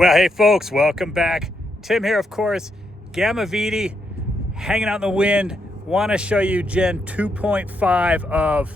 Well, hey folks, welcome back. Tim here, of course. Gamma VD, hanging out in the wind. Want to show you Gen 2.5 of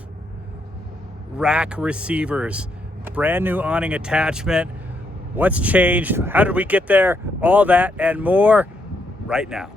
rack receivers. Brand new awning attachment. What's changed? How did we get there? All that and more right now.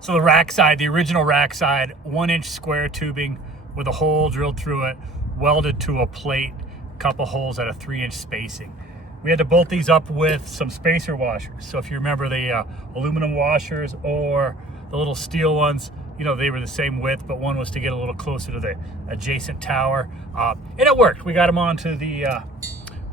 So the rack side, the original rack side, 1-inch square tubing with a hole drilled through it, welded to a plate, couple holes at a 3-inch spacing. We had to bolt these up with some spacer washers. So if you remember the aluminum washers or the little steel ones, you know, they were the same width, but one was to get a little closer to the adjacent tower. And it worked. We got them onto the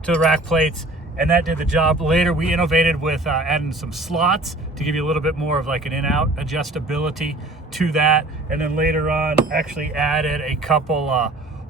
rack plates, and that did the job. Later, we innovated with adding some slots to give you a little bit more of like an in-out adjustability to that. And then later on, actually added a couple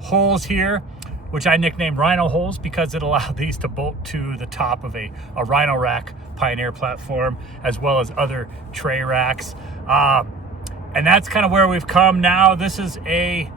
holes here, which I nicknamed Rhino holes because it allowed these to bolt to the top of a Rhino rack Pioneer platform, as well as other tray racks. And that's kind of where we've come now. This is a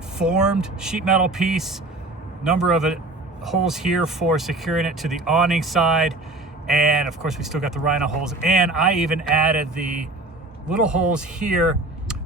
formed sheet metal piece, number of holes here for securing it to the awning side, and of course we still got the Rhino holes, and I even added the little holes here,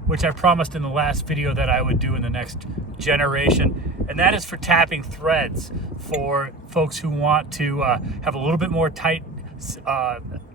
which I promised in the last video that I would do in the next generation, and that is for tapping threads for folks who want to have a little bit more tight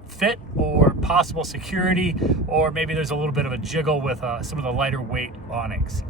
fit or possible security, or maybe there's a little bit of a jiggle with some of the lighter weight awnings.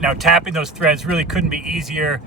Now tapping those threads really couldn't be easier.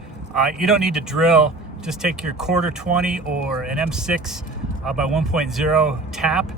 You don't need to drill. Just take your 1/4 or an M6 by 1.0 tap.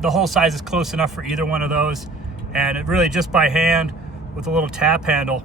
The hole size is close enough for either one of those. And it really just by hand with a little tap handle,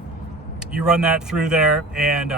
you run that through there, and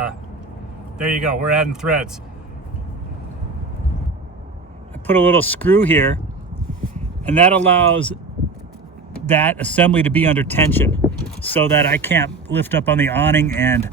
there you go. We're adding threads. I put a little screw here, and that allows that assembly to be under tension so that I can't lift up on the awning and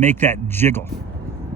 make that jiggle.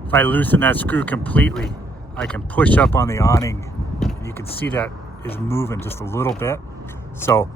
If I loosen that screw completely, I can push up on the awning, and you can see that is moving just a little bit. So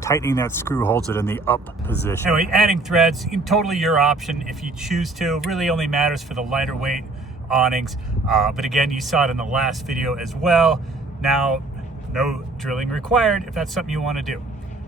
tightening that screw holds it in the up position. Anyway, adding threads, totally your option if you choose to. Really only matters for the lighter weight awnings. But again, you saw it in the last video as well. Now, no drilling required if that's something you want to do.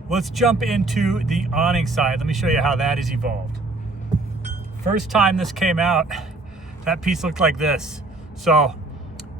Let's jump into the awning side. Let me show you how that has evolved. First time this came out, that piece looked like this. So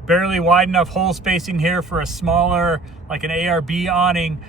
barely wide enough hole spacing here for a smaller, like an ARB awning.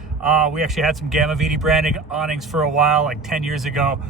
We actually had some Gamma VD branding awnings for a while, like 10 years ago.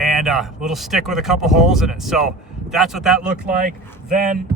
And a little stick with a couple holes in it. So that's what that looked like. Then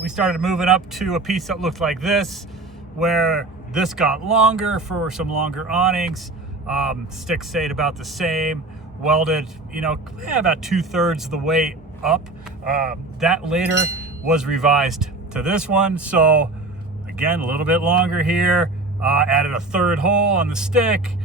we started moving up to a piece that looked like this, where this got longer for some longer awnings. Sticks stayed about the same. Welded, you know, about 2/3 of the way up. That later was revised to this one. So again, a little bit longer here. Added a 3rd hole on the stick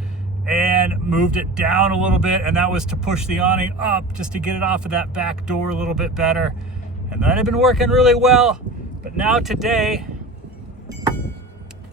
and moved it down a little bit. And that was to push the awning up just to get it off of that back door a little bit better. And that had been working really well. But now today,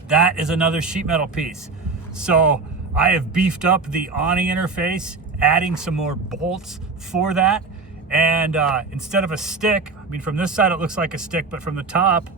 that is another sheet metal piece. So I have beefed up the awning interface, adding some more bolts for that. And instead of a stick, I mean, from this side it looks like a stick, but from the top,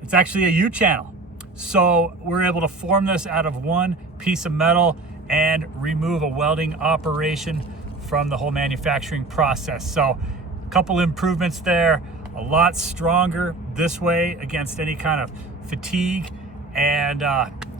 it's actually a U-channel. So we're able to form this out of one piece of metal and remove a welding operation from the whole manufacturing process. So a couple improvements there, a lot stronger this way against any kind of fatigue, and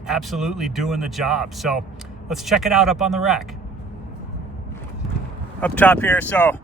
absolutely doing the job. So let's check it out up on the rack. Up top here, so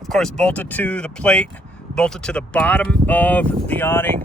of course bolted to the plate, bolted to the bottom of the awning,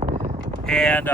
and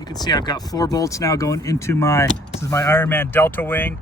you can see I've got 4 bolts now going into this is my Ironman Delta wing,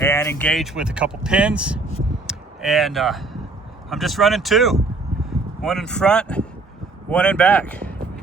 and engaged with a couple pins, and I'm just running 2, one in front, one in back.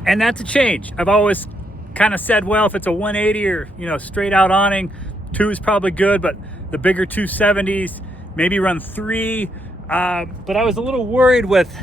And that's a change. I've always kind of said, well, if it's a 180 or, you know, straight out awning, 2 is probably good, but the bigger 270s, maybe run 3. But I was a little worried with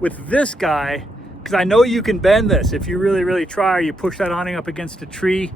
this guy, because I know you can bend this if you really, really try, or you push that awning up against a tree.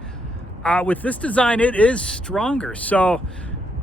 With this design, it is stronger. So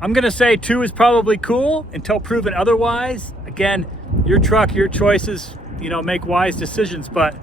I'm gonna say 2 is probably cool until proven otherwise. Again, your truck, your choices, you know, make wise decisions, but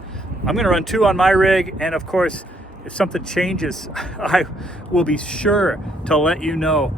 I'm gonna run 2 on my rig. And of course, if something changes, I will be sure to let you know.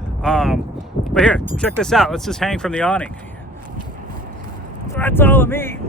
But here, check this out. Let's just hang from the awning. So that's all of me.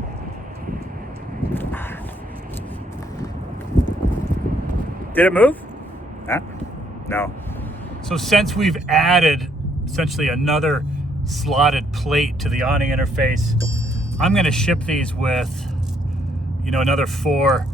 Did it move? Huh? No. So since we've added essentially another slotted plate to the awning interface, I'm going to ship these with, you know, another 4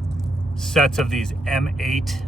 sets of these M8,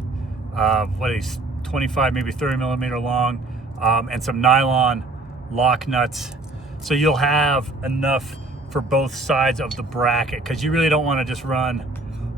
what are these, 25, maybe 30 millimeter long, and some nylon lock nuts. So you'll have enough for both sides of the bracket, because you really don't want to just run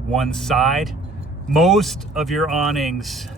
one side. Most of your awnings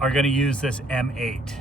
are going to use this M8.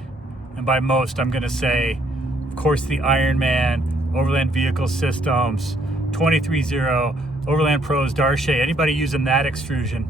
And by most, I'm going to say, of course, the Ironman, Overland Vehicle Systems, 230, Overland Pros, Darshay, anybody using that extrusion,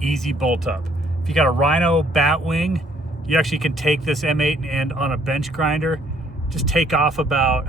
easy bolt up. If you got a Rhino Batwing, you actually can take this M8 and on a bench grinder, just take off about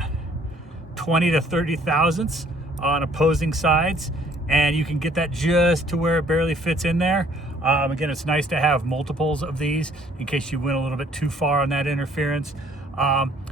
20 to 30 thousandths on opposing sides, and you can get that just to where it barely fits in there. Again, it's nice to have multiples of these in case you went a little bit too far on that interference.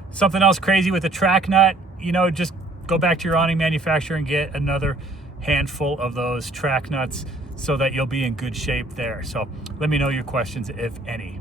Something else crazy with the track nut, you know, just go back to your awning manufacturer and get another handful of those track nuts so that you'll be in good shape there. So let me know your questions, if any.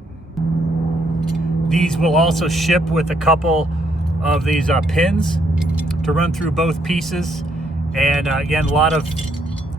These will also ship with a couple of these pins to run through both pieces. And again, a lot of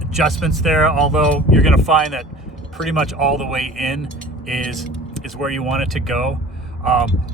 adjustments there, although you're going to find that pretty much all the way in is where you want it to go.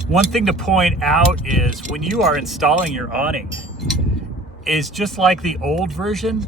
One thing to point out is when you are installing your awning, is just like the old version,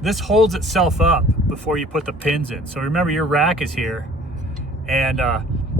this holds itself up before you put the pins in. So remember, your rack is here, and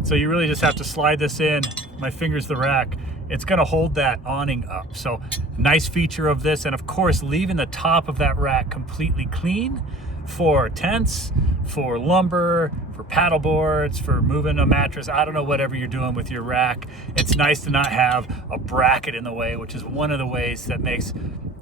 so you really just have to slide this in. My finger's the rack. It's going to hold that awning up. So nice feature of this, and of course leaving the top of that rack completely clean for tents, for lumber, for paddle boards, for moving a mattress, I don't know, whatever you're doing with your rack. It's nice to not have a bracket in the way, which is one of the ways that makes,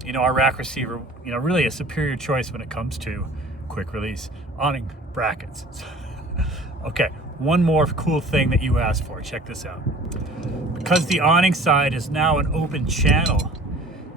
you know, our rack receiver, you know, really a superior choice when it comes to quick release awning brackets. Okay, one more cool thing that you asked for. Check this out. Because the awning side is now an open channel,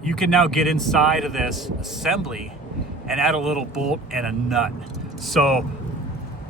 you can now get inside of this assembly and add a little bolt and a nut. So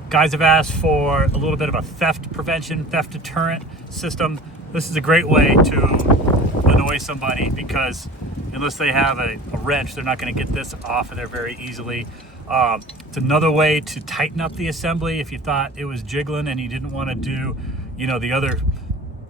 guys have asked for a little bit of a theft prevention, theft deterrent system. This is a great way to annoy somebody, because unless they have a wrench, they're not going to get this off of there very easily. It's another way to tighten up the assembly if you thought it was jiggling and you didn't want to do, you know, the other,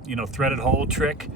you know, threaded hole trick.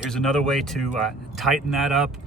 Here's another way to tighten that up,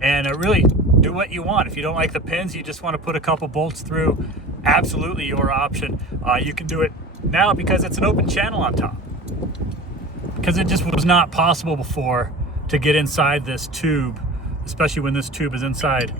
and really do what you want. If you don't like the pins, you just want to put a couple bolts through, absolutely your option. You can do it now because it's an open channel on top, because it just was not possible before to get inside this tube, especially when this tube is inside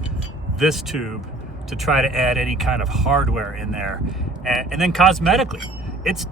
this tube, to try to add any kind of hardware in there. And then cosmetically, it's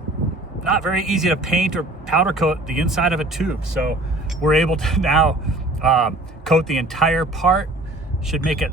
not very easy to paint or powder coat the inside of a tube. So we're able to now coat the entire part. Should make it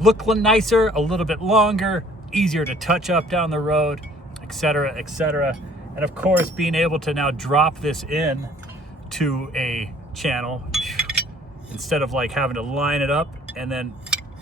look nicer, a little bit longer, easier to touch up down the road, etc., etc. And of course, being able to now drop this in to a channel instead of like having to line it up and then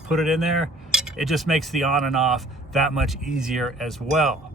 put it in there, it just makes the on and off that much easier as well.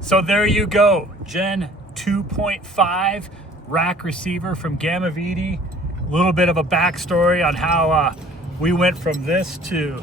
So there you go, Gen 2.5 rack receiver from GammaVidi. A little bit of a backstory on how we went from this to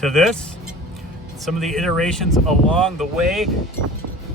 this. Some of the iterations along the way.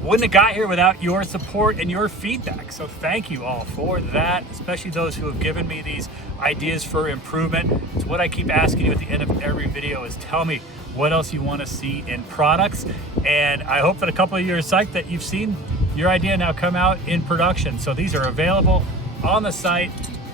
Wouldn't have got here without your support and your feedback. So thank you all for that, especially those who have given me these ideas for improvement. It's what I keep asking you at the end of every video is tell me, what else you want to see in products. And I hope that a couple of your site that you've seen your idea now come out in production. So these are available on the site.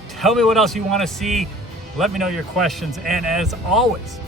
Tell me what else you want to see. Let me know your questions. And as always,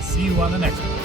see you on the next one.